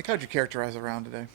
Nick, how'd you characterize the round today?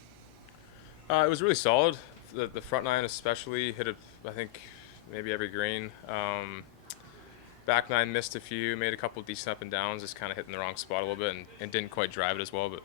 It was really solid. The front nine especially hit it, I think, maybe every green. Back nine missed a few, made a couple of decent up and downs, just kind of hitting the wrong spot a little bit and didn't quite drive it as well. But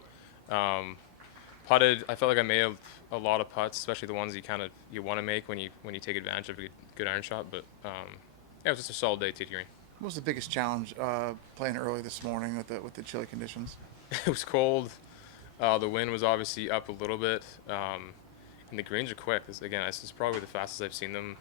putted, I felt like I made a lot of putts, especially the ones you want to make when you take advantage of a good iron shot. But yeah, it was just a solid day, tee to green. What was the biggest challenge playing early this morning with the chilly conditions? It was cold. The wind was obviously up a little bit, and the greens are quick. This is probably the fastest I've seen them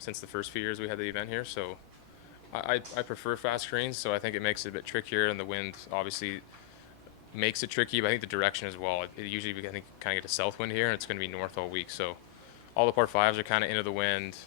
since the first few years we had the event here. So I prefer fast greens, so I think it makes it a bit trickier, and the wind obviously makes it tricky, but I think the direction as well. It usually, I think, kind of get a south wind here, and it's going to be north all week. So all the par fives are kind of into the wind.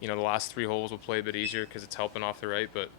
The last three holes will play a bit easier because it's helping off the right, but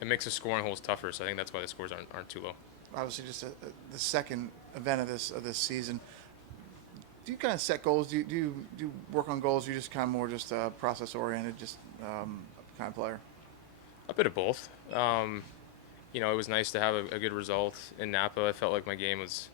it makes the scoring holes tougher. So I think that's why the scores aren't too low. Obviously, just the second event of this season. Do you kind of set goals? Do you work on goals? Or you just kind of more just process oriented, just kind of player? A bit of both. It was nice to have a good result in Napa. I felt like my game was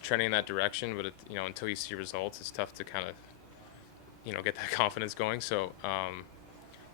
trending in that direction, but until you see results, it's tough to kind of get that confidence going. So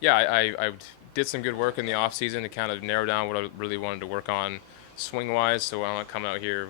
yeah, I did some good work in the off season to kind of narrow down what I really wanted to work on swing wise. So I'm not coming out here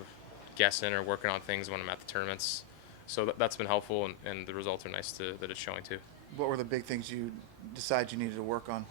guessing or working on things when I'm at the tournaments. So that's been helpful, and the results are nice that it's showing too. What were the big things you decided you needed to work on?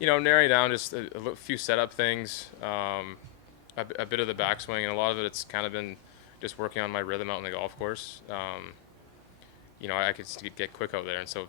Narrowing down just a few setup things, a bit of the backswing, and a lot of it's kind of been just working on my rhythm out on the golf course. I could get quick out there, and so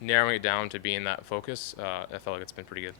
narrowing it down to being that focus, I felt like it's been pretty good.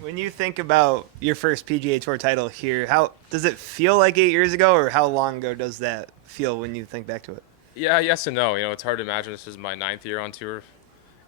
When you think about your first PGA Tour title here, how does it feel like 8 years ago, or how long ago does that feel when you think back to it? Yeah, yes and no. It's hard to imagine this is my ninth year on tour,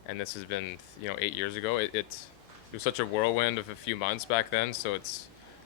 and this has been 8 years ago. It was such a whirlwind of a few months back then. So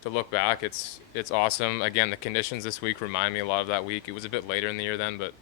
to look back, it's awesome. Again, the conditions this week remind me a lot of that week. It was a bit later in the year then, but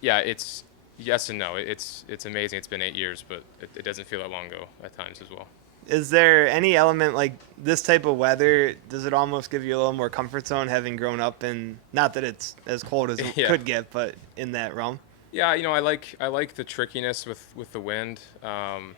yeah, it's yes and no. It's amazing. It's been 8 years, but it doesn't feel that long ago at times as well. Is there any element like this type of weather? Does it almost give you a little more comfort zone having grown up in, not that it's as cold as it Yeah. could get, but in that realm? Yeah, I like the trickiness with the wind. 5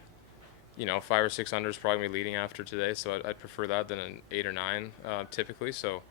or 6 under is probably gonna be leading after today, so I'd prefer that than an 8 or 9 typically. So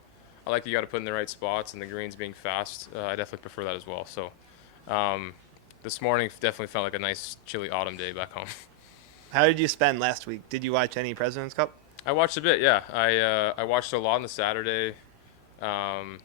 I like you got to put in the right spots, and the greens being fast. I definitely prefer that as well. So this morning definitely felt like a nice chilly autumn day back home. How did you spend last week? Did you watch any President's Cup? I watched a bit, yeah. I watched a lot on the Saturday. That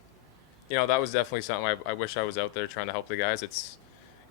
was definitely something I wish I was out there trying to help the guys.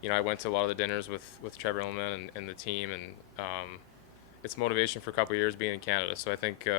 I went to a lot of the dinners with Trevor Illman and the team, and it's motivation for a couple of years being in Canada. So I think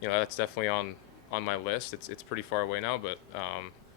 that's definitely on my list. It's pretty far away now, but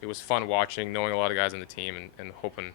it was fun watching, knowing a lot of guys on the team, and hoping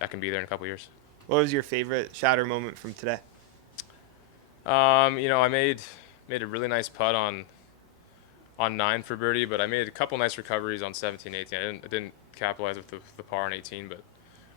I can be there in a couple of years. What was your favorite Shatter moment from today? I made a really nice putt on 9 for birdie, but I made a couple nice recoveries on 17, 18. I didn't capitalize with the par on 18, but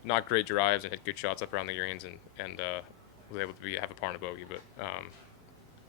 not great drives and hit good shots up around the greens, and was able to have a par and a bogey. But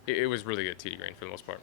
it was really good tee to green for the most part.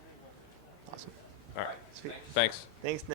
Awesome. All right. Sweet. Thanks. Thanks, Nick.